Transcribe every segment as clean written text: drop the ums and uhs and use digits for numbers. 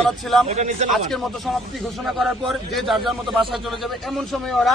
চালাচ্ছিলাম। আজকের মতো সমাপ্তি ঘোষণা করার পর যে যার যার মতো বাসায় চলে যাবে, এমন সময় ওরা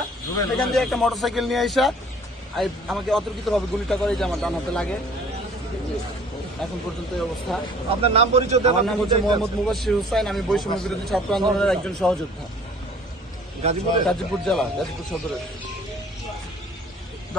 এখান দিয়ে একটা মোটরসাইকেল নিয়ে আসা আমাকে অতর্কিতভাবে গুলিটা করে, যে আমার ডান হাতে লাগে। এখন পর্যন্ত এই অবস্থা। আপনার নাম পরিচয়? আমার নাম হচ্ছে মোহাম্মদ মুবাশির হুসাইন। আমি বৈষম্য বিরোধী ছাত্র আন্দোলনের একজন সহযোদ্ধা, গাজীপুর জেলা, গাজীপুর সদরের।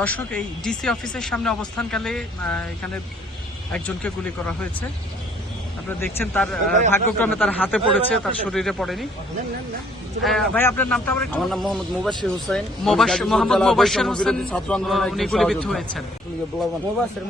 দর্শক, এই ডিসি অফিসের সামনে অবস্থানকালে এখানে একজনকে গুলি করা হয়েছে। আপনারা দেখছেন তার ভাগ্যক্রমে তার হাতে পড়েছে, তার শরীরে পড়েনি। ভাই, আপনার নামটা? আমার নাম মোহাম্মদ মুবাশির হুসাইন। মোহাম্মদ মুবাশির হোসেন, ছাত্র আন্দোলনের উনি গুলিবিদ্ধ হয়েছেন।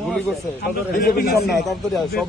গুলি করছে বিজেপির সামনে, তারপরে সব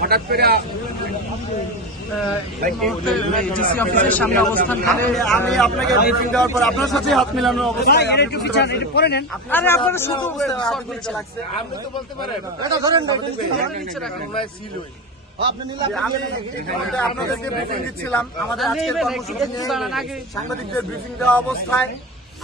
হঠাৎ করে ডিসি অফিসের সামনে অবস্থানকালে আমি আপনাকে ব্রিফিং দেওয়ার পর আপনার সাথে হাত মিলানোর অবস্থায় আরে আপনারা শুধু আপনি তো বলতে পারেন আপনাদেরকে ব্রিফিং দিচ্ছিলাম। আমাদের আজকের কর্মসূচি নিয়ে সাংবাদিকদের ব্রিফিং দেওয়া অবস্থায়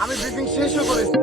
আমি ব্রিফিং শেষও করেছি।